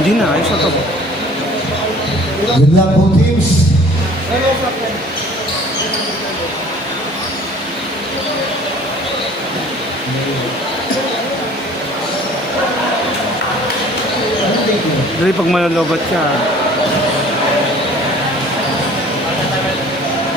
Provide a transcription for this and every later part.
Hindi na, ayos na to. Good luck po teams. Dali pag malalobat ka.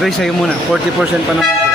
Dali sa'yo muna, 40% pa naman.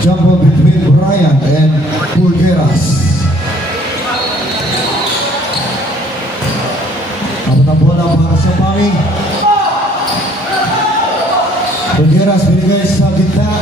Jump ball between Brian and Pulgueras. Abot ang bola para sa Pami. Pulgueras binigay sa gitna.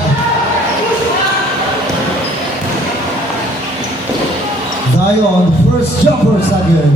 Dayo on the first jumper sa good.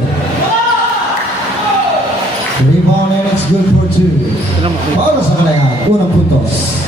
Rebound and it's good for 2. Para sa kalayan, unang puntos.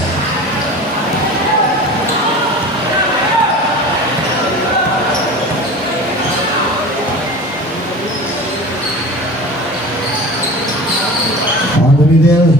On the middle.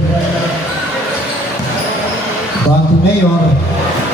Back to Mayor.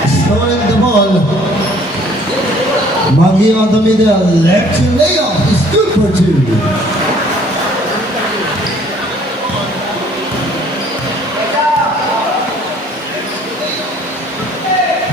Stolen the ball. Maggie on the middle. Left to layoff. It's good for 2.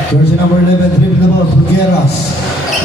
Jersey number 11, dribble the ball, Pulgueras.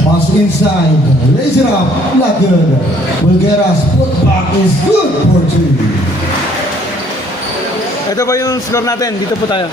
Pass inside, lays it up, not good. Pulgueras, put back is good for 2. Ito ba yung score natin? Dito po tayo.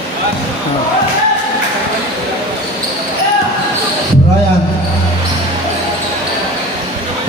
Brian.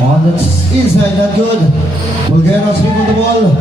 On the inside, not good. Pulgueras dribble the ball.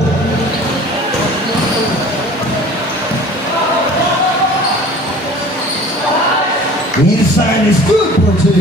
Inside is good for 2.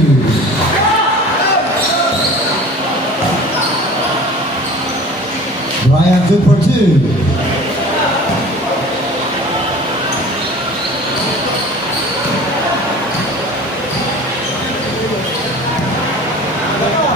Brian, good for 2.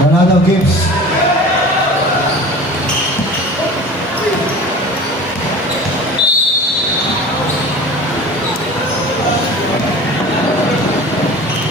Ronaldo gives.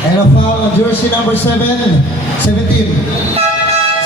And a foul on jersey number 17.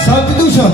Substitution.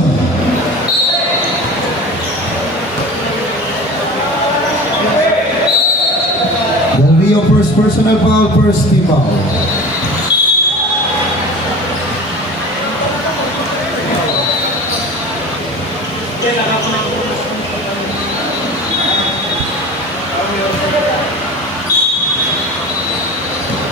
Del Rio first personal foul, first team foul.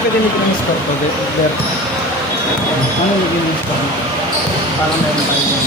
Pwede nito yung score ko, Bert. Ano naging yung score mo? Parang meron tayo dyan.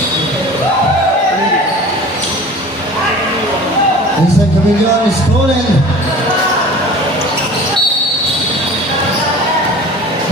Inside Camillion is stolen.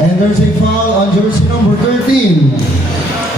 And there's a foul on jersey number 13.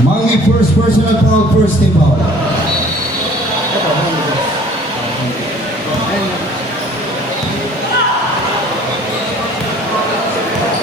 Mangi first personal foul, first team foul.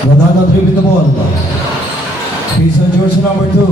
Ronaldo dribbling the ball. He's on jersey number 2.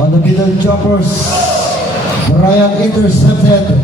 On the middle jumpers. Brian intercepted.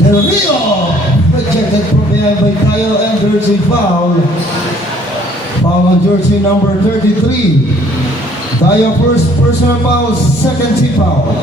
Del Rio rejected from behind by Tayo and jersey foul. Foul on jersey number 33. Tayo first personal foul, second team foul.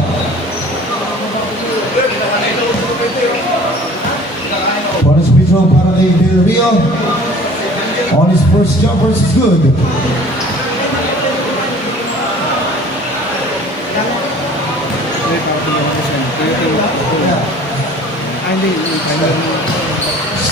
Bonus free throw para kay Del Rio. On his first jumpers is good.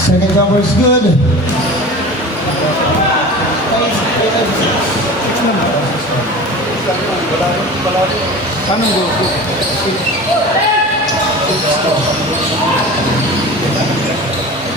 Second jumper is good. Paano go?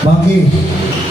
Monkey,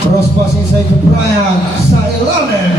cross pass inside to Brian, sa 11.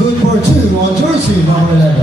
Good for 2 on jersey number 11.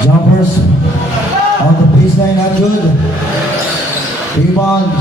Jumpers on the baseline, not good. Rebound.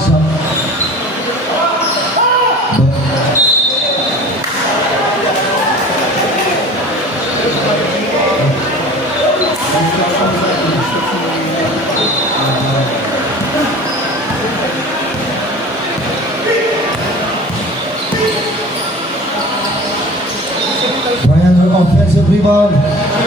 Brian, her offensive rebound.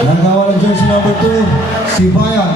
Nagawa ng jersey number 2, si Bayan.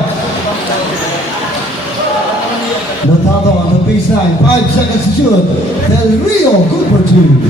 Notado on the baseline. 5 seconds to shoot. Del Rio, good for 2.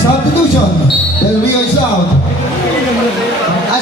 Substitution. Del Rio is out.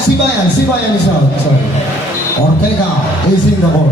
Si Bayan is out. Sorry. Ortega is in the court.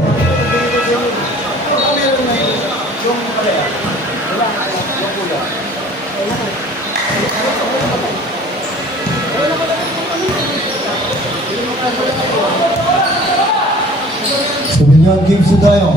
Sauvignon gives to Dayo.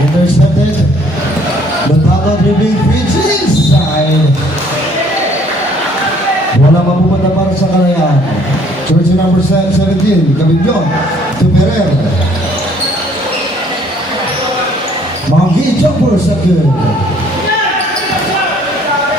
Intercepted. Notado dribbling feeds inside. Wala mapupunta para sa kalayaan. Jersey number 17, Cabillon to Ferrer. Manggi jumper sa good.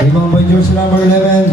Rebound by jersey number 11,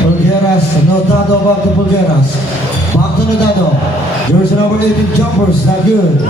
Pulgueras. Notado back to Pulgueras. Back to Notado. Jersey number 18, jumpers, not good.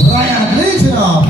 Bryant leads it up.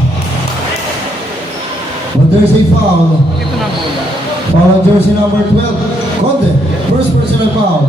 But there's a foul. Ito na bola. Foul on jersey number 12, Conde. First personal foul.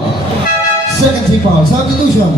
Second team foul. Substitution.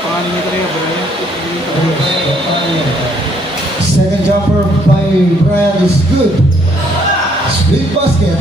Pangalan nito rin, Brian. Second jumper by Brad is good. Split basket.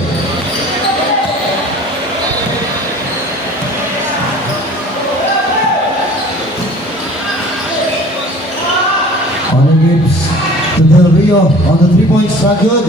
On gives to Del Rio on the 3 points, not good.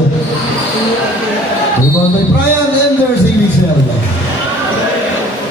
Rebound by Brian, and there's a whistle.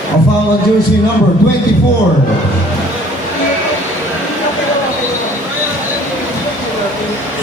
A foul on jersey number 24.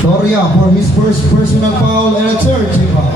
Soria for his first personal foul and a third team foul.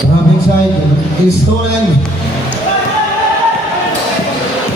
Trapping side is stolen.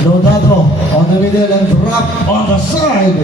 Notado on the middle and drop on the side.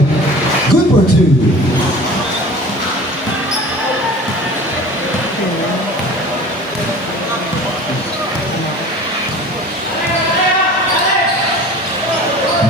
Good for 2.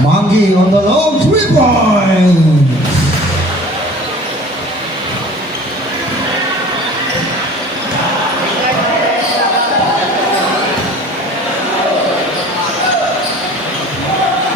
Mangi on the long 3 points.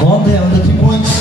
Conte on the 3 points.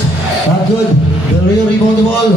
Not good. Del Rio rebound the ball.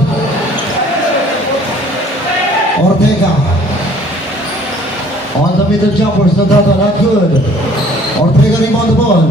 Ortega on the middle jumpers. Notado, not good. Ortega rebound the ball.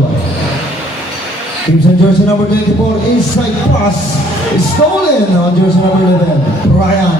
Gibson jersey number 24, inside pass is stolen on jersey number 11. Brian,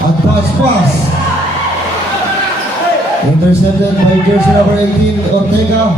advance pass. Intercepted by jersey number 18, Ortega.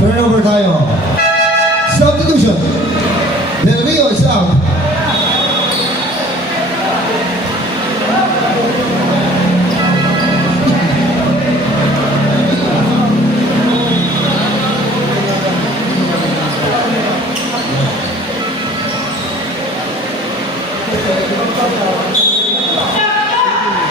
Turnover tayo. Substitution. Del Rio is out.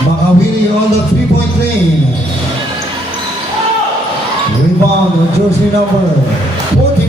Makawili on the 3-point lane. Rebound on jersey number 49.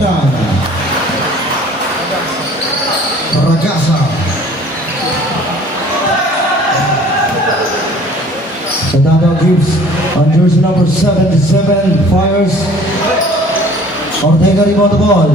Ragasa. Sadado gives on jersey number 77. Fires. Ortega rebound the ball.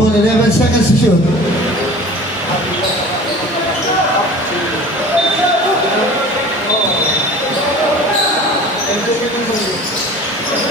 Given 11 seconds to shoot.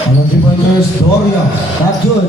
On the three-pointers, Doria, not good.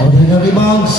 On the rebounds,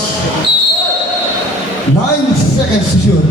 9 seconds to shoot.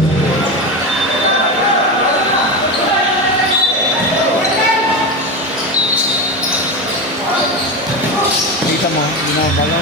Kita mo, ginabalo.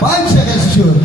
5 seconds to shoot.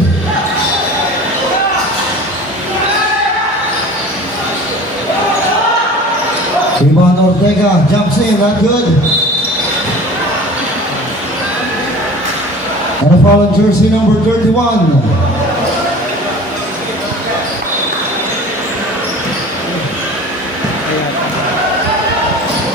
Rebound Ortega jumps in, not good. And a foul on jersey number 31.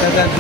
Dadan.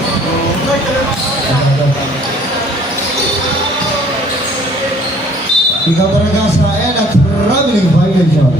Ikaw talaga sa and a traveling violation.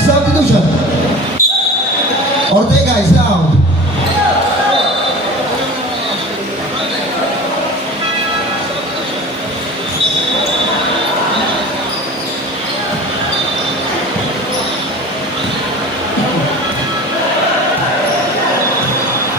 Substitution. Ortega is down.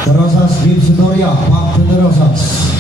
De Rosas gives to Doria, back to De Rosas.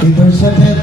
Intercepted.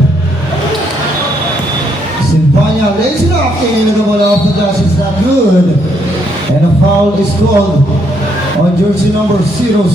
Silvania lays it up, and the ball off the glass is not good. And a foul is called on jersey number 00.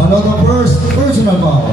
Balota first, personal foul.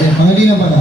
Yeah, pangalina pala.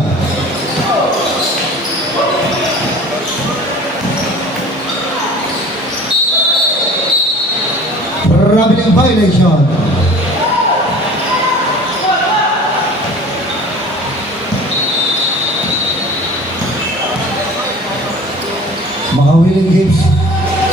Traveling violation. Makawiling gives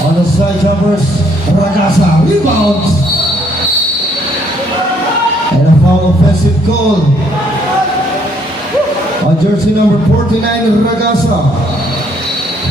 on the side jumpers. Ragasa rebounds. And a foul offensive call on jersey number 49, Ragasa.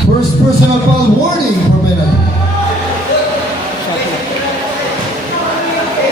First personal foul warning for penalty.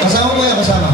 Kasama mo yan, kasama.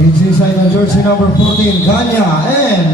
It's inside on jersey number 14, Kanya, and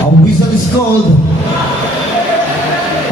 a whistle is called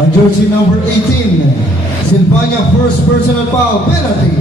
on jersey number 18, Silvania, first personal foul penalty.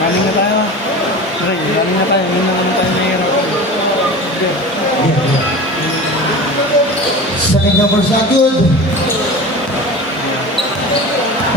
Galing na tayo. Ray, galing na tayo. Hindi naman tayo nahihirap. Second number is not good.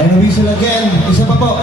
And a whistle again. Isa pa po.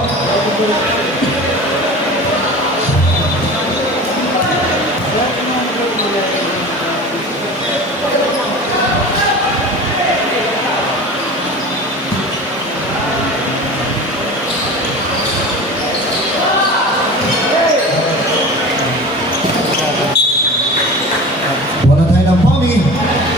Wala tayo ng pommy.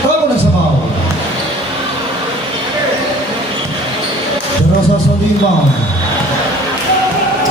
Tama na sa foul. De Rosas on the inbound.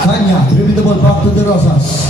Kanya, dribbling the ball back to De Rosas.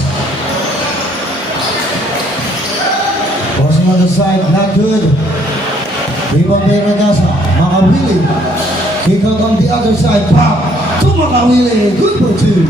Crossing on the side, not good. Rebound by Ragasa. Makawili. Kick out on the other side. Back to Makawili. Good for two.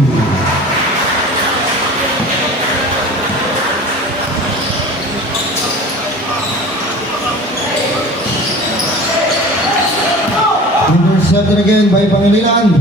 Intercepted again by Pangilinan.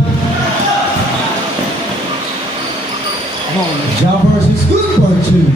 Jumpers is good for two.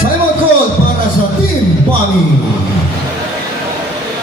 Simon called para sa Team Pami.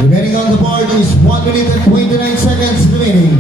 Remaining on the board is 1 minute and 29 seconds remaining.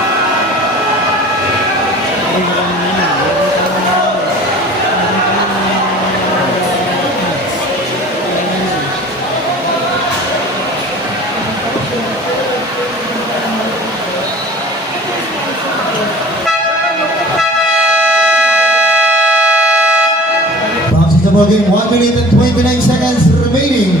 ball game. 1 minute and 29 seconds remaining.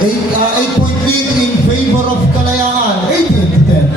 8-point lead in favor of Kalayaan. 18-10.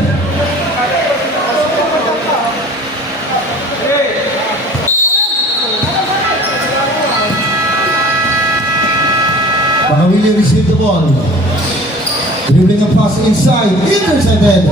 Makawili received the ball. Dribbling a pass inside. Intercepted.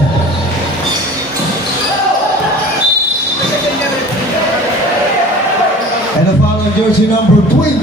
And a foul on jersey number 23.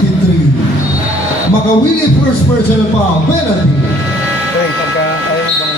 Makawili first personal foul. Penalty. Okay, pagka ayaw bang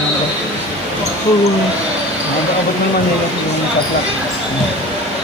abot mo naman yung saklap.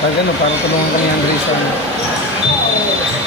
Pag ano, parang tulungan ka ni Andre sa ano.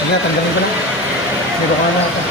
Pag nga, tandangin ko na. Dito ka na natin.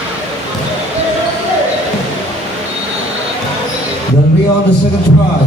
Del Rio on the second try.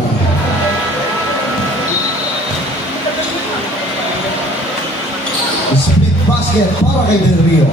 Split basket para kay Del Rio.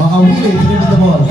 Makawili, dribble the ball.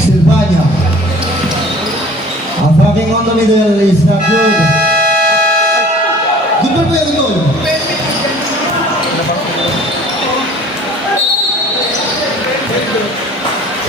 Silvania. Attacking on the middle is not good. Good ball po yan, goal.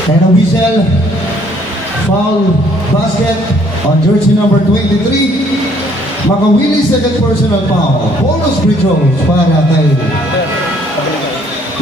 And a whistle. Foul basket on jersey number 23. Makawili second personal foul. Bonus free throws para kay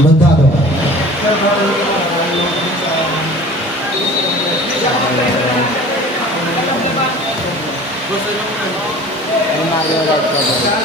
Londado.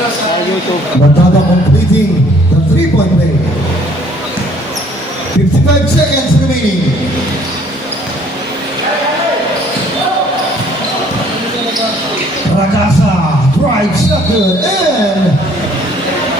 Sa YouTube. Londado completing the 3-point play. 55 seconds remaining. Ragasa drives not good, and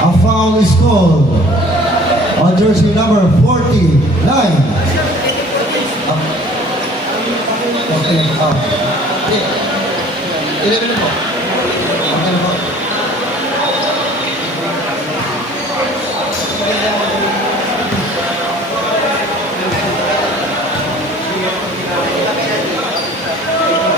a foul is called on jersey number 49.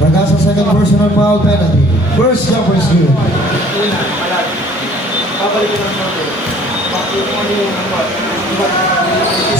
Ragasa second personal foul penalty. First jumper is good.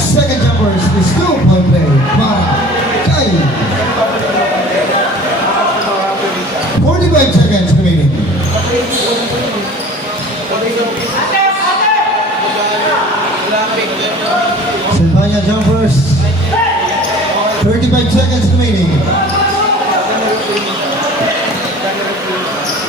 Second jumper is 2-point play. Para kay 45 seconds remaining. Silvania jumpers. 35 seconds remaining.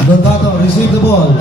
Londado receive the ball.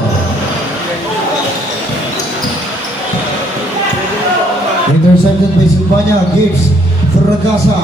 Intercepted by Silvania. Gives to Ragasa.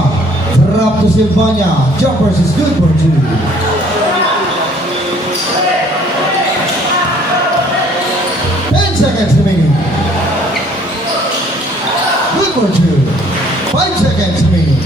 Drop to Silvania. Jumpers is good for 2. Seconds remaining. Good for 2. 5 seconds remaining.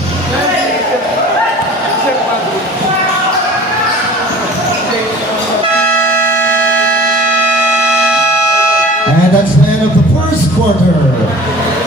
And that's the end of the first quarter.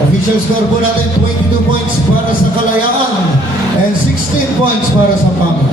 Official score po natin 22 points para sa Kalayaan and 16 points para sa PAMA.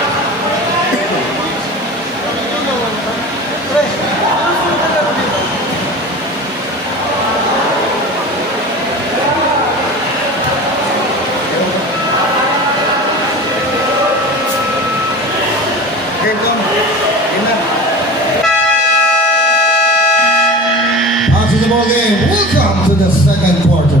After the ball game, welcome to the second quarter.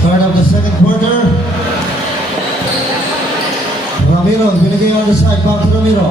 Start of the second quarter. Ramiro binigay on the side, back to Ramiro.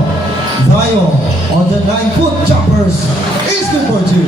Vayo on the 9-foot jumpers is good for 2.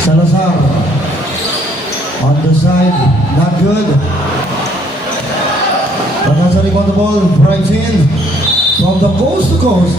Salazar. On the side, not good. Ragasa rebound the ball, drives in from the coast to coast.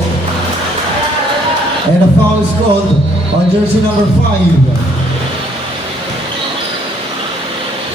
And a foul is called on jersey number 5.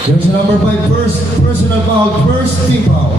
Jersey number 5, first personal foul, first team foul.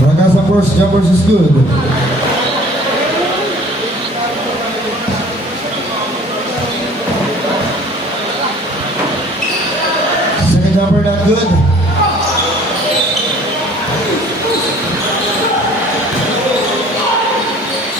Ragasa first jumpers is good. Second jumper not good.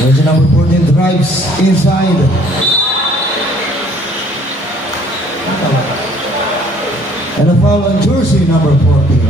Jersey number 14 drives inside. And a foul on jersey number 14.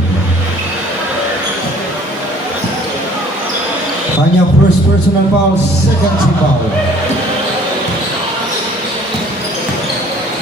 Kanya first personal foul, second team foul.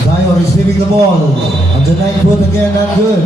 Dayo receiving the ball. On the 9 foot again, not good.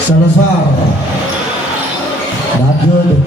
Salazar. Not good.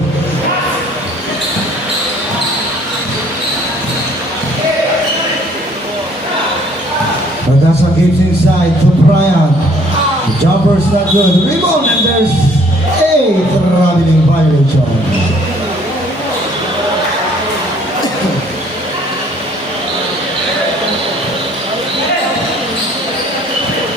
Ragasa gives inside to Bryant. The jumper's not good. Rebound and there's a traveling violation.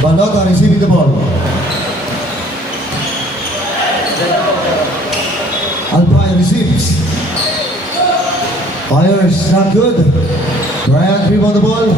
Balota receiving the ball. Alpine receives. Fires not good. Bryant rebound the ball.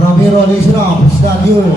Ramiro lays it up. It's not good.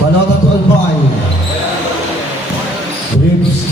Balota to Alpine.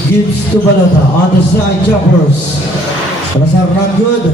Gives to Balota on the side jumpers. Salazar not good.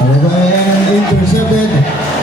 And intercepted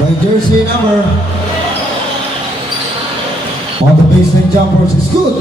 by jersey number. On the baseline jumpers is good.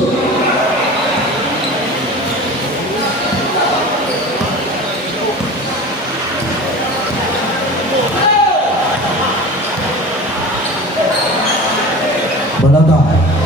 Balota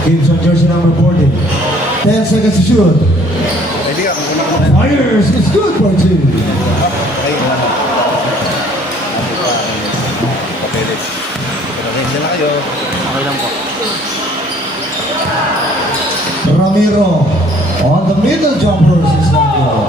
gives on jersey number 14. 10 seconds to shoot. Kaibigan, kung kumakamay. Fires is good for 2. Ay, wala. Papeles. Pagkakasin na kayo. Okay lang po. Ramiro on the middle jumpers is not good.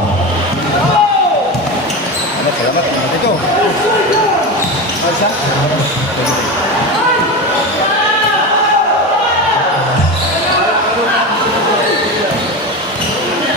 Salamat. Ito. Alsa.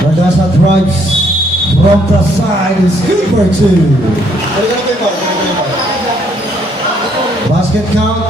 Ragasa drives from the side is good for 2. Basket count.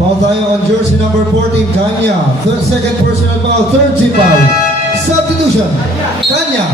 Foul tayo on jersey number 14, Kanya. Second personal foul, third team foul. Substitution. Kanya.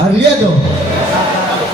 Arriedo.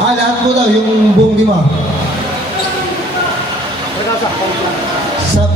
Lahat mo daw yung buong 5. Sub.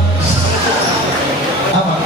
Ama.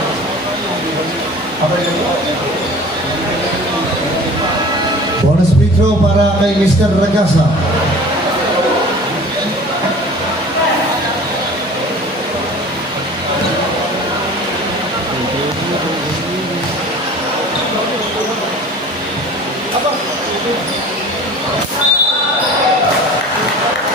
Bonus free throw para kay Mr. Ragasa.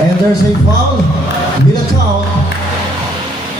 And there's a foul. With a count.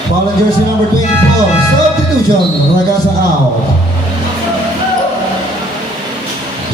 Foul on jersey number 24. Substitution. Ragasa out.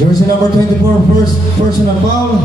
Jersey number 24, first personal foul.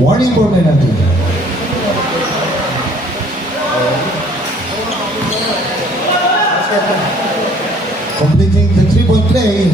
Warning for penalty. Completing the 3-point play.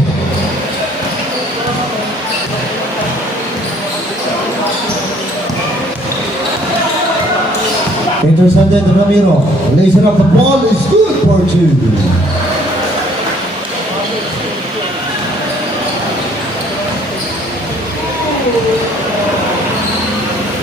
Intercepted Ramiro. Lays it up. The ball is good for 2.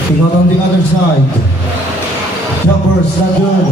He got on the other side. Jumpers not good.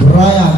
Brian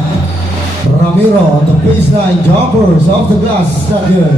Ramiro on the baseline jumpers off the glass, not good.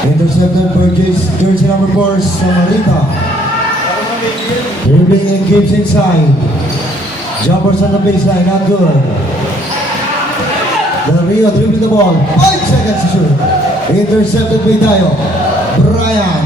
Intercepted for jersey number 4, Samarita. Dribbling and gives inside. Jumpers on the baseline, not good. Del Rio dribbling the ball, 5 seconds to shoot. Intercepted by Dayo. Brian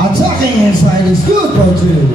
attacking inside is good for 2.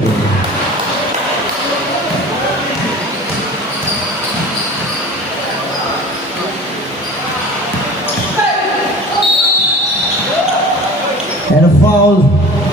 And a foul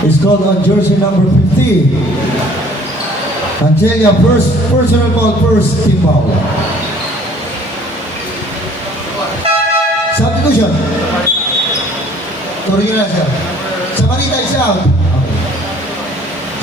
is called on jersey number 15. Angelia, first personal foul, first team foul. Substitution. Turingin na siya. Samarita is out.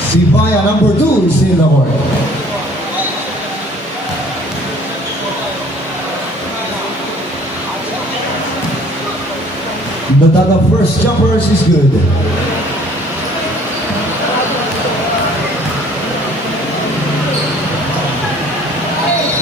Sibaya, number 2, is in the court. But the first jumpers is good.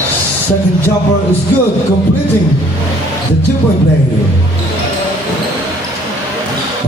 Second jumper is good, completing the 2-point play.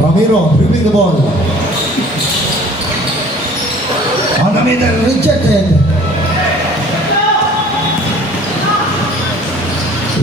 Ramiro dribbling the ball. On the middle, rejected.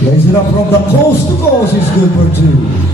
Lays it up from the coast to coast, is good for 2.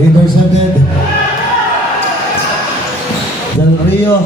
Intercepted. Del Rio.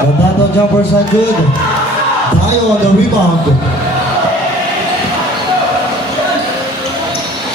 The Dato jumpers are good. Dayo on the rebound.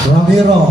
Ramiro.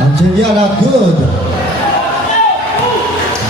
Angelia not good.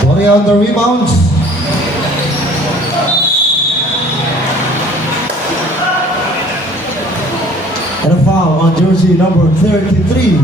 Boria on the rebounds. And a foul on jersey number 33.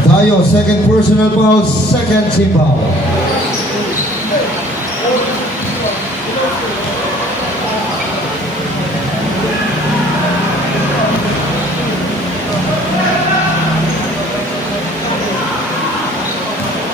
Dayo, second personal foul, second team foul.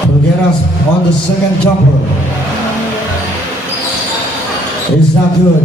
Pulgueras on the second jumper. It's not good.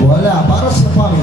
Bola para sa Pami.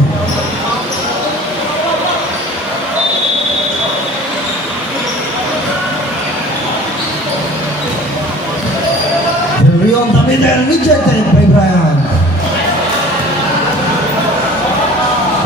Rio on the middle, rejected by Brian.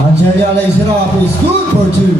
Angelia lays it up, is good for 2.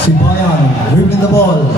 Sibayan dribbling the ball.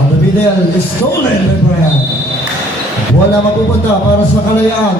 On the middle, is stolen by Brian. Wala mapupunta para sa Kalayaan.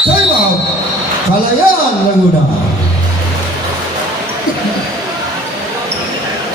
Timeout! Kalayaan, Laguna.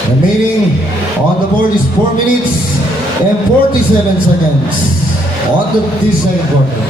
Remaining on the board is 4 minutes and 47 seconds on this second quarter.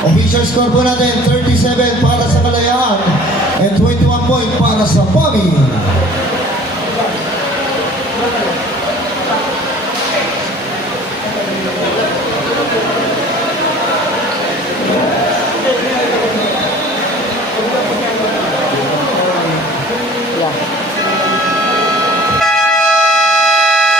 Official score po natin, 37 para sa Kalayaan and 21 point para sa Pami.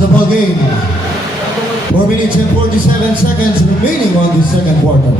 The ball game. 4 minutes and 47 seconds remaining on the second quarter.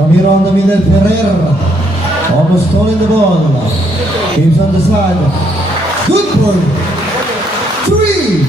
Ramiro on the middle, Ferrer almost stolen the ball. Keeps on the side. Good for 3.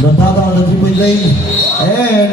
Notata on the 3-point lane. And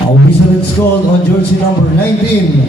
a whistle is called on jersey number 19.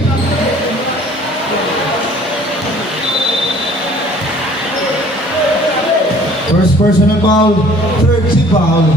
First personal foul, third team foul.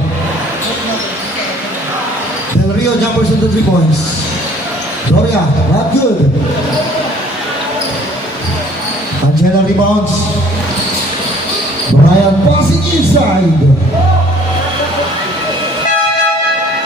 Del Rio jumpers into 3 points. Doria, not good. Angela rebounds. Brian passing inside.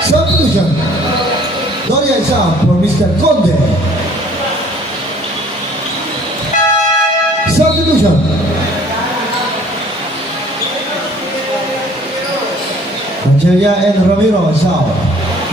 Substitution. Doria is out for Mr. Conde. Substitution. Angelia and Ramiro is out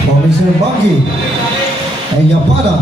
for Mr. Monkey and Yapana.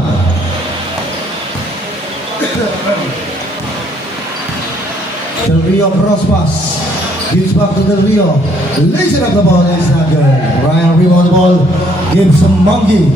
Del Rio cross pass. Gives back to Del Rio. Lays it up the ball. It's not good. Ryan rebound the ball. Gives some Monkey.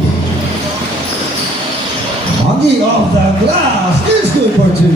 Monkey off the glass. It's good for 2.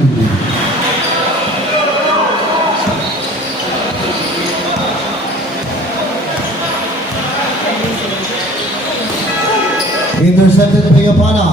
Intercepted by Yapana.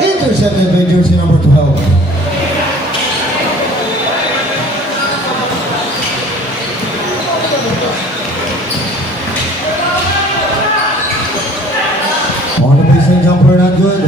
Intercepted by jersey number 12. On the baseline jumper, not good.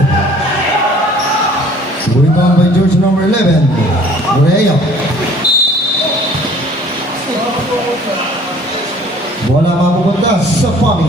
Rebound by jersey number 11. Rhea. Bola mapupunta sa Pami.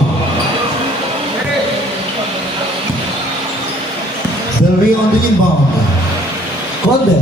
Del Rio on the inbound. Conde.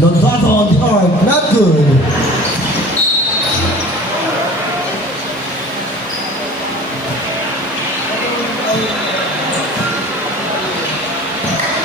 Novato on the arc. Not good.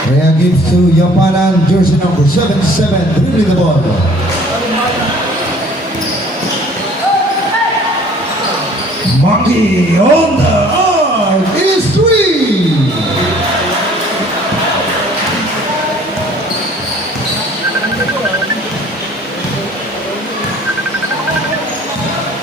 Rhea gives to Yapana, jersey number 77, dribbling the ball. Monkey on the arc is 3.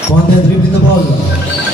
Conde dribbling the ball.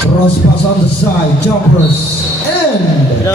Cross pass on the side. Jumpers. And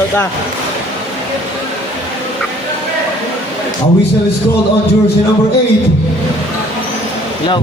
a whistle is called on jersey number 8.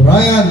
Bryant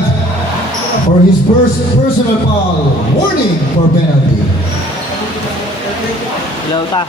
for his first personal foul. Warning for penalty. Ilaw ta.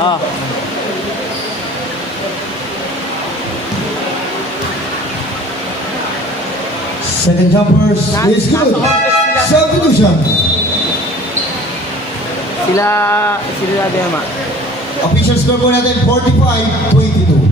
Ah. Second jumpers is good. Substitution. Sila Dema. Official score po natin 45-22.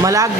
Malag.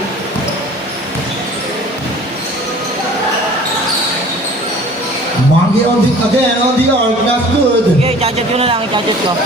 Monkey on the again on the arc, not good. Sige, i-gadget ko na lang, i-gadget ko.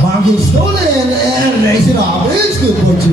Monkey stolen and raise it up. It's good for 2.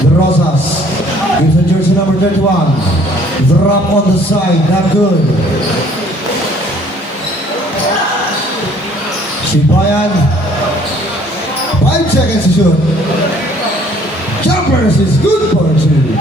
The Rosas gives a jersey number 31. Drop on the side, not good. Sibayan, 5 seconds to shoot. Jumpers is good for 2.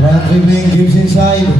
Brad dribbling, gives inside.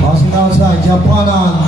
Passing outside, Japanan.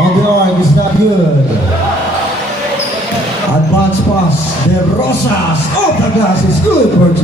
On the arc, is not good. Advance pass, De Rosas. Off the glass, is good for 2.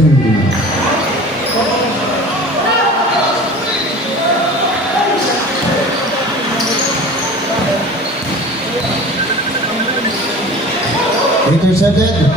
Intercepted.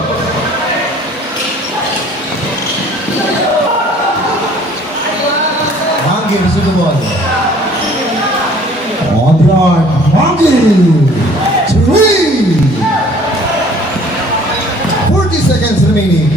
Monkey receives the ball. On the arc, Monkey! 3! 40 seconds remaining.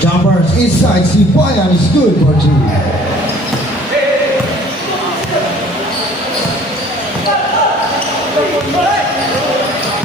Jumpers inside, Sibayan is good for 2.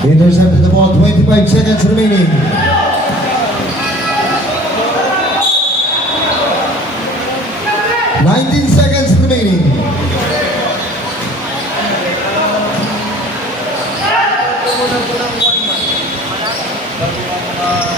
Intercepted the ball, 25 seconds remaining. 19 seconds remaining.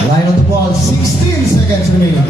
Line on the ball, 16 seconds remaining.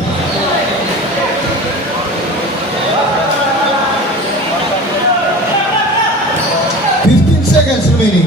Seconds remaining.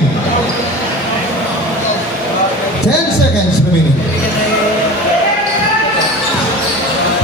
10 seconds remaining.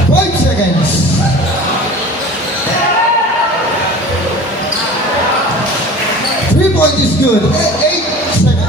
5 seconds. 3 point is good. 8 seconds.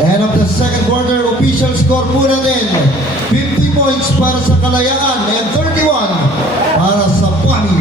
End of the second quarter, official score po natin. 50 points para sa Kalayaan and 31 para sa PAMI.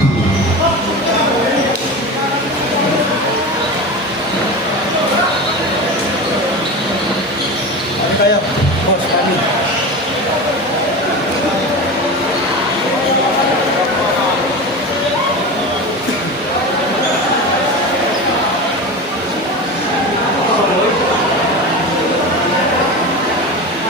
Ano tayo? Boss, kami.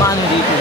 Paano dito?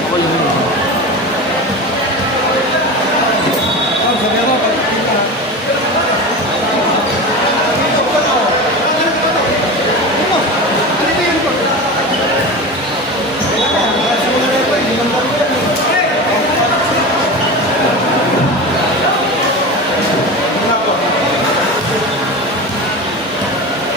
Ako yun. Sabi mo, pagkita.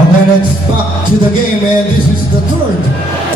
Okay, let's back to the game and this is the third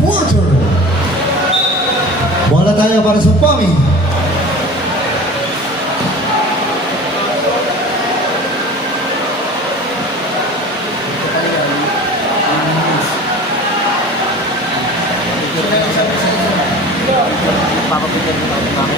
quarter. Bola tayo para sa PAMI. Papapindan mo natin kami.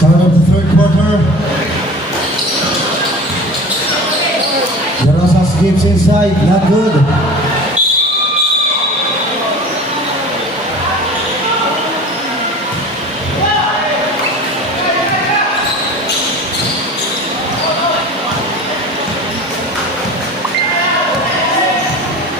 Start of the third quarter. The Rosas gives inside, not good.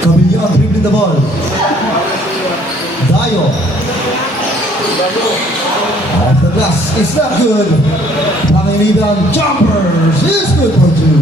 Cabillan dribbling the ball. Dayo. Off the glass, it's not good. Coming rebound, jumpers, it's good for two.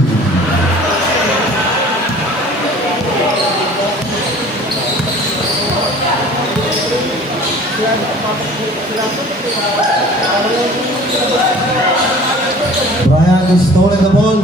Bryant is stolen the ball.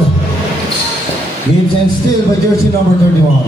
Gives and steal by jersey number 31.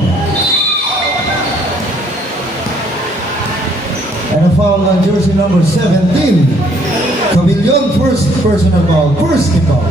And a foul on jersey number 17. Cabillan first personal foul, first kick foul.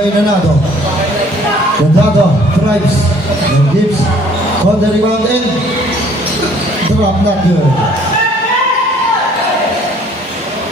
by Nanado. Nanado drives and gives on the rebound and drop, not good.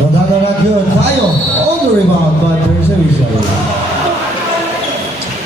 Nanado not good. Tayo on the rebound, but there's a whistle.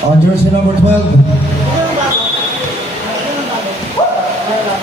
On jersey number 12,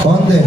Conde.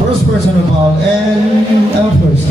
First personal foul and first.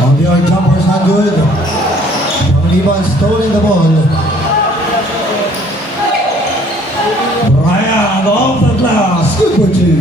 On the arc jumpers, not good. Pangaliban stolen the ball. Brian off the glass. Good for two.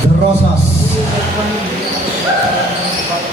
The Rosas.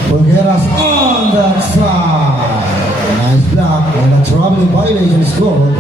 Bulgaras on that side. Nice block and a troubling violation scored.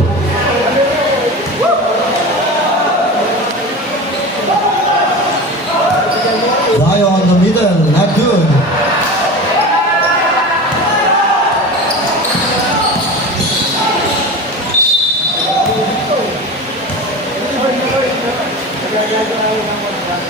Dio on the middle, not good.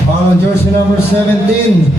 Foul on jersey number 17.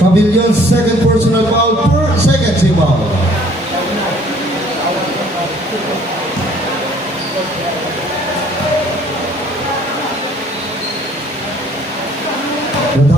Pavillion's second personal foul per second team foul.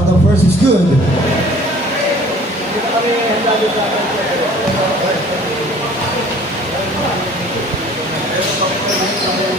The first is good.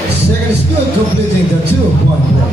Second is good, completing the 2-point play.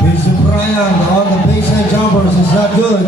Here's Brian on the baseline jumpers, is not good.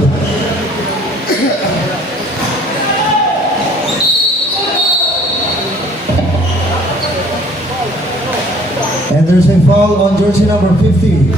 And there's a foul on jersey number 50.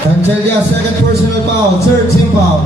Cancelia, second personal foul, third team foul.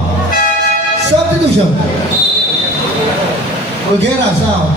Substitution. Bulgaras out.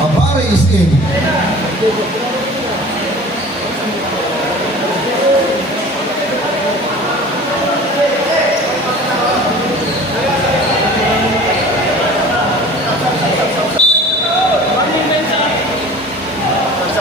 Abari is in.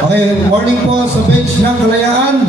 Okay, warning po sa bench ng Kalayaan.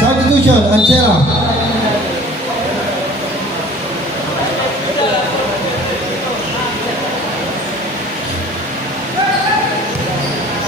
Substitution, Anchela.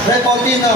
Red Montino.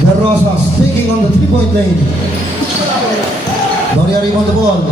The Rosas taking on the 3-point lane. Doria on the ball.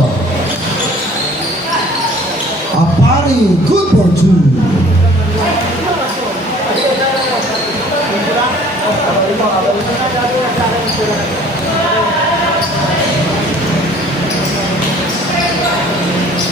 Apari, good for two.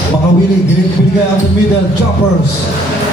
Makawili, binigay ang middle choppers.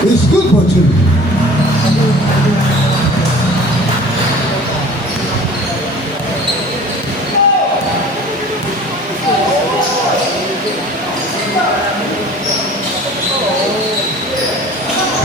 It's good for two.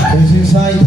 He's inside.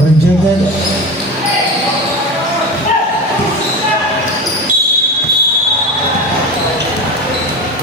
Rejected.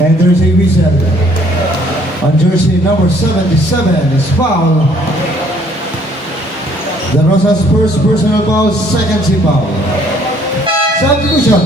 And there's a whistle on jersey number 77 is foul. The Rosas first personal foul, second team foul. Substitution.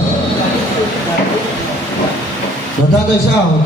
Nanado is out.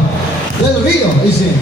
Del Rio is in.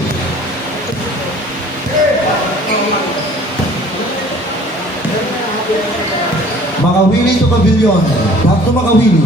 Makawili to Pavilion. Back to Makawili.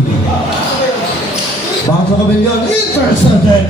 Back to Pavilion. Intercepted.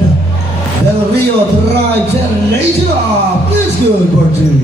Del Rio drives and lays it off. It's good for two.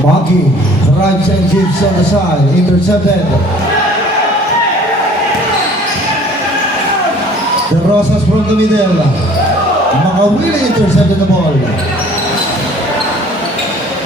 Maki drives and gives on the side. Intercepted. De Rosas from the middle. Makawili intercepted the ball.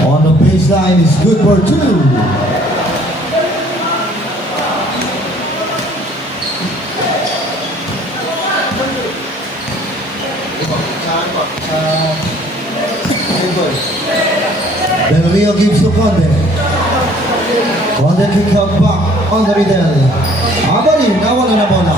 On the baseline is good for 2. Del Rio gives to Conde. Conde kick out back on the middle. Abari, nawala na bola.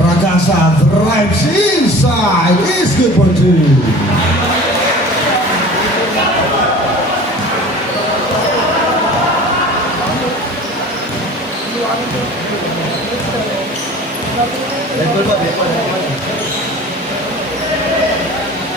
Ragasa drives inside. It's good for 2.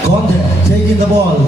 Conde taking the ball.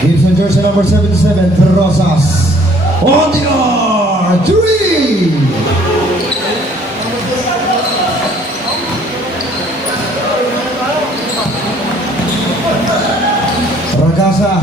Gives on jersey number 77, Rosas. On the arm, 3. Ragasa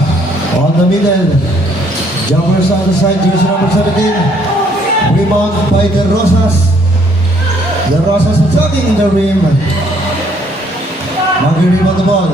on the middle. Jumpers on the side, jersey number 17. Rebound by De Rosas. De Rosas attacking in the rim. Maggie rebound the ball.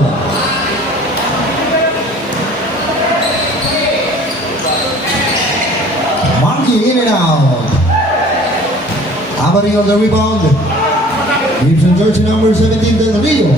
Maggie in and out. Abari on the rebound. Gives on jersey number 17, Del Rio.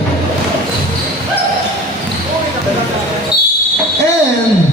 And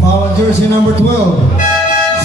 foul on jersey number 12.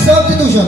Substitution.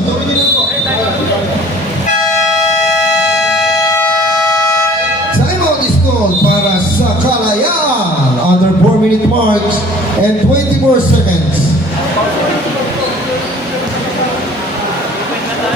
Timeout is called para sa Kalayaan under 4-minute marks and 24 seconds.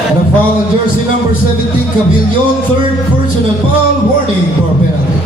And a foul on jersey number 17, Cabillon, third personal foul, warning for penalty.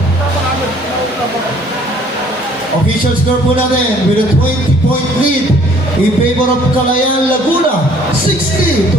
Official score po natin with a 20-point lead in favor of Kalayaan Laguna, 60-40.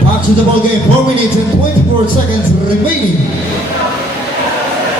Back to the ball game, 4 minutes and 24 seconds remaining.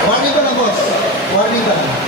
Warning ka na, boss. Warning ka na.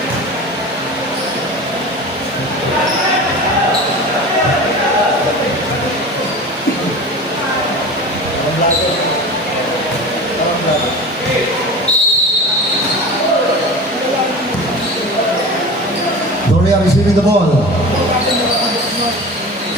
Doria receiving the ball.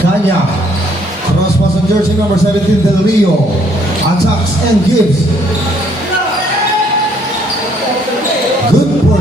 Kanya. Cross pass on jersey number 17, Del Rio. Attacks and gives. Good for 2.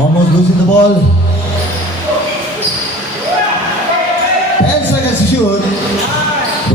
Almost losing the ball. 10 seconds to shoot.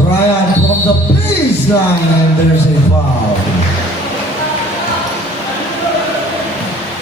Brian from the baseline, and there's a foul.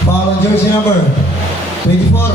Foul on jersey number 24.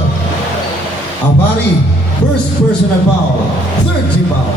Abari, first personal foul, third team foul.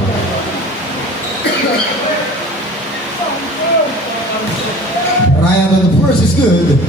Ryan on the first is good.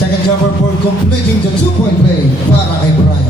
Second jumper for completing the 2-point play para kay Brian.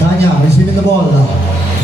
Kanya receiving the ball.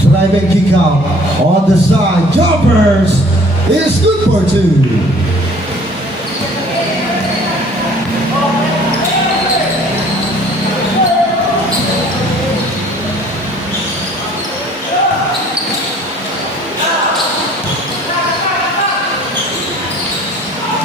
Drive and kick out. On the side, jumpers is good for 2.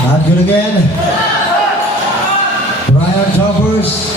Not good again. Brian jumpers.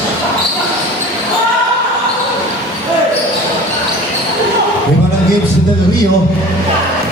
Rebound gives to Del Rio.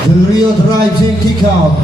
Del Rio drives in, kick out.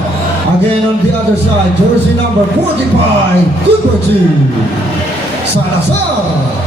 Again on the other side, jersey number 45. Good for 2. Salazar.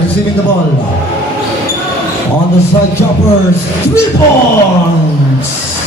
Receiving the ball. On the side, choppers, 3 points.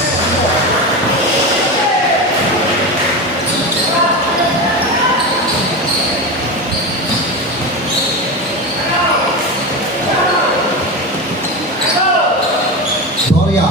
Doria.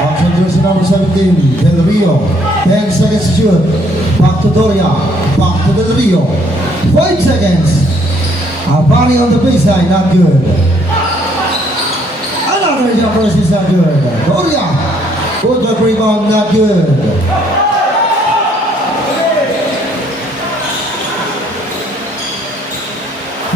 Back to jersey number 17, Del Rio. 10 seconds to shoot. Back to Doria. Back to Del Rio. 5 seconds. Abani on the baseline, not good. Another jumper is not good. Doria. Good rebound, not good.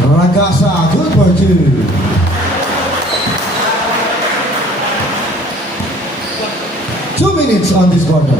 Ragasa, good for 2. Minutes on this quarter.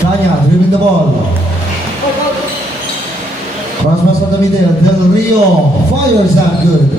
Tanya dribbling the ball. Cross pass on the middle. Del Rio fires that good.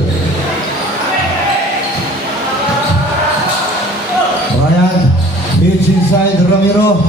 Ryan hits inside Ramiro.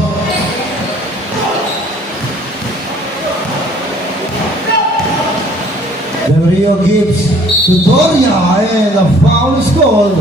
Del Rio gives to Doria and a foul is called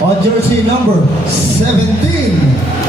on jersey number 17,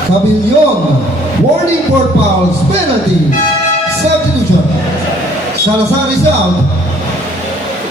Cabillon. Warning for fouls, penalty, substitution. Salazar is out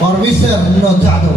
for Mr. Notado.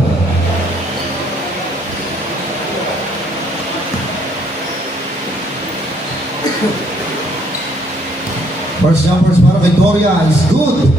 First jumpers para Victoria is good.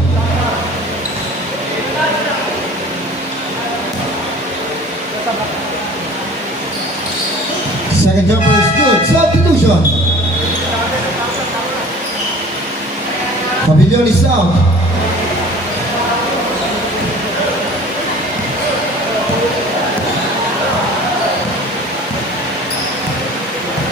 Second jumper is good. Substitution. Pavilion is out.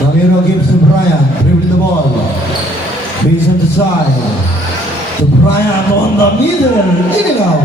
Ramiro gives to Brian. Dribbling the ball. Base on the side. To Brian on the middle. In and out.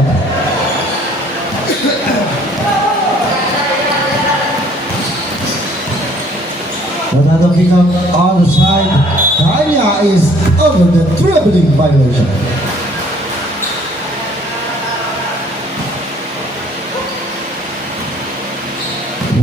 Another kick out on the side. Tanya is under the dribbling violation.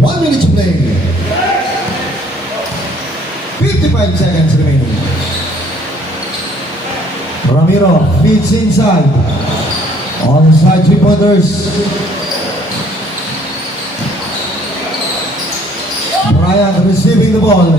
One minute to play. 55 seconds remaining. Ramiro feeds inside. On the side, 3-pointers. Bryant receiving the ball.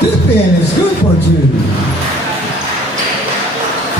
This pin is good for 2.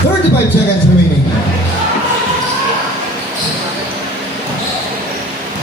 35 seconds remaining.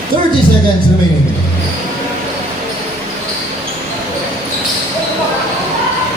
30 seconds remaining.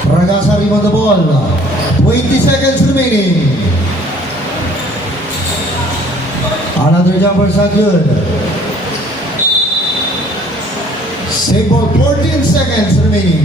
Ragasa rebound the ball. 20 seconds remaining. Another jumpers are good. Same ball, 14 seconds remaining.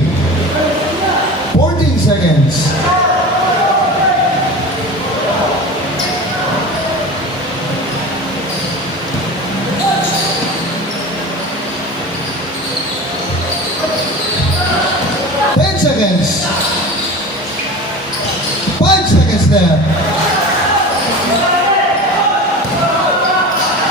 14 seconds. Seconds. 5 seconds there.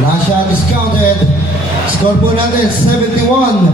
Last shot is counted. Score po natin 71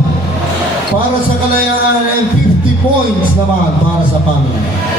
para sa Kalayaan and 50 points naman para sa Panginoon.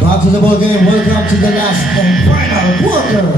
Back to the ball game. Welcome to the last and final quarter.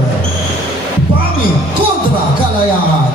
Pami kontra Kalayaan.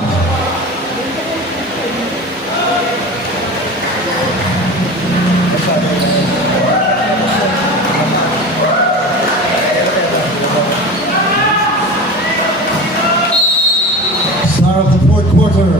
Start of the fourth quarter.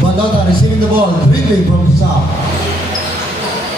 Bandota receiving the ball. ball, dribbling from the top.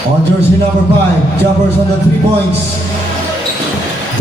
On jersey number 5, jumpers on the 3 points.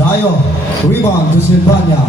Dayo, rebound to Silvania.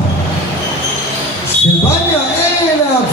Silvania and a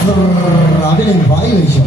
traveling violation.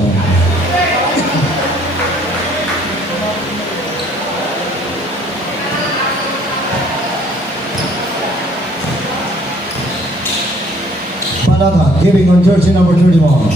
Balota giving on jersey number 31.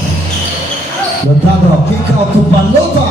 Lotado, kick out to Balota.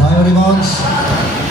Dayo rebounds.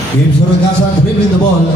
Gives Ragasa dribbling the ball.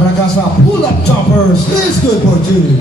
Ragasa pull up jumpers. This is good for 2.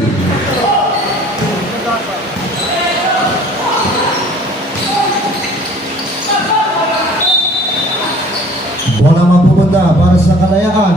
Bola mapupunta para sa Kalayaan.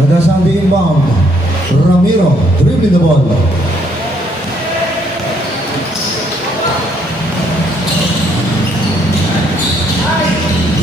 Nagasang di inbound. Ramiro dribbling the ball.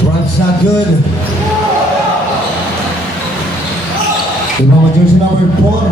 Drive's not good. Ibang jersey number 4.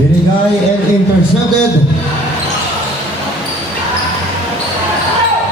Binigay and intercepted.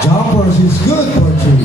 Jumpers is good for 2.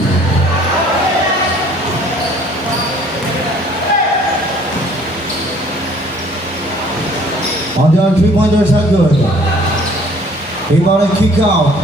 On the other 3-pointers are good. Rebound and kick out.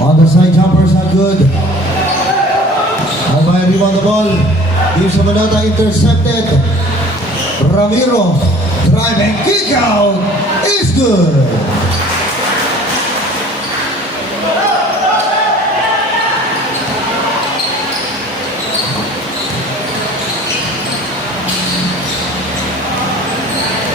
On the side jumpers are good. Albay rebound the ball. Gives Manata intercepted. Ramiro drive and kick out is good.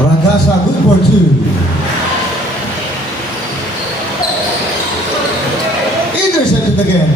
Ragasa good for 2. Intercepted again.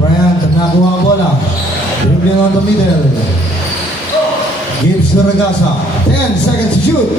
Bryant nakuha ang bola. Dribbling on the middle. Gives to Ragasa. 10 seconds to shoot.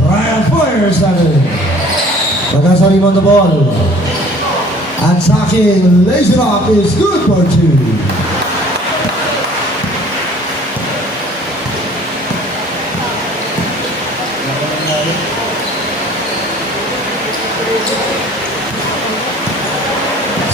Bryant fires at it. Ragasa rebound the ball. And Saki lays it up is good for 2.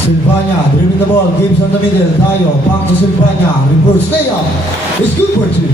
Silvania dribbling the ball, gives on the middle, Dayo, back to Silvania, reverse layup, it's good for 2.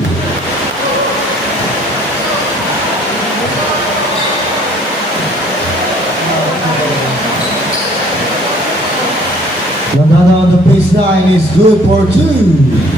Landana on the baseline is good for 2.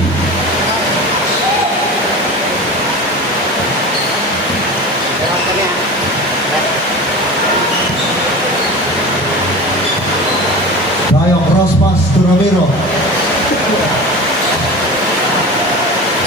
Cross pass to Ramiro.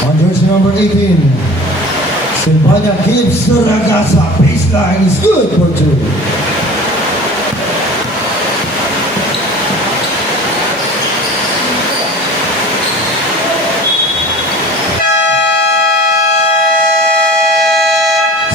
On jersey number 18. Silvania gives to Ragasa. Baseline is good for 2.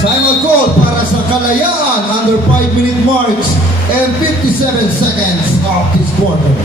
Simon call para sa Kalayaan under 5-minute marks and 57 seconds of this quarter.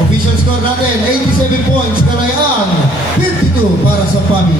Official score natin, 87 points Kalayaan, 52 para sa PAMI.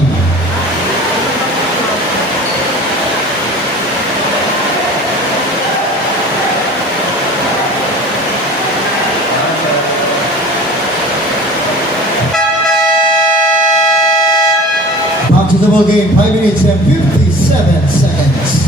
Back to the ball game, 5 minutes and 57 seconds.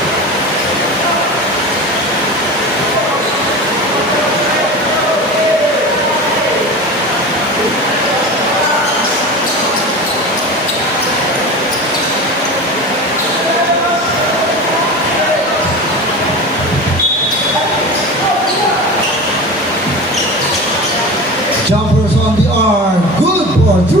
number 3,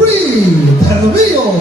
Del Rio.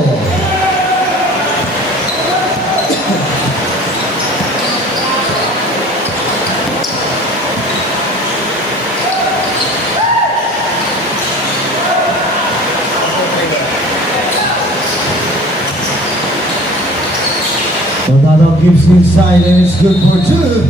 Donado gives inside and it's good for 2.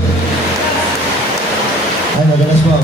Ay, madalas ba?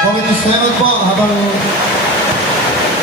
Committee 7 po, habang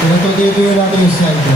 pinatutuyo natin yung slide ko.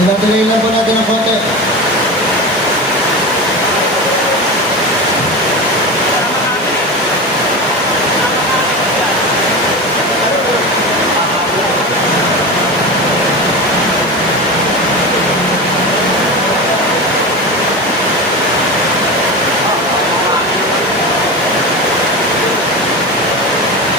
Tinatalayin lang po natin ng konti.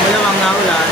Malamang naulan.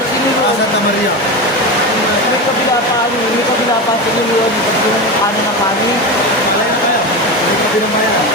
Para sinulo. Santa Maria. May kabila pa, may kabila pa, sinulo. May kabila ng kanin na kanin. May kabila na yan.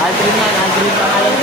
Aldrin yan, Aldrin pangalan.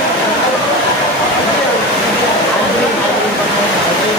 Aldrin pangalan. Aldrin.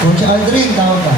Coach Aldrin, tawag ka.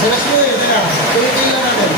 Masalas mo eh, teka. Tuloy-tuloy lang natin.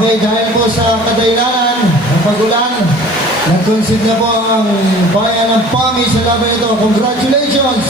Okay, dahil po sa kadahilanan ng pagulan, nag-concede na po ang Bayan ng Pami sa laban ito. Congratulations,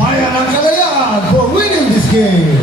Bayan ng Kalayaan, for winning this game.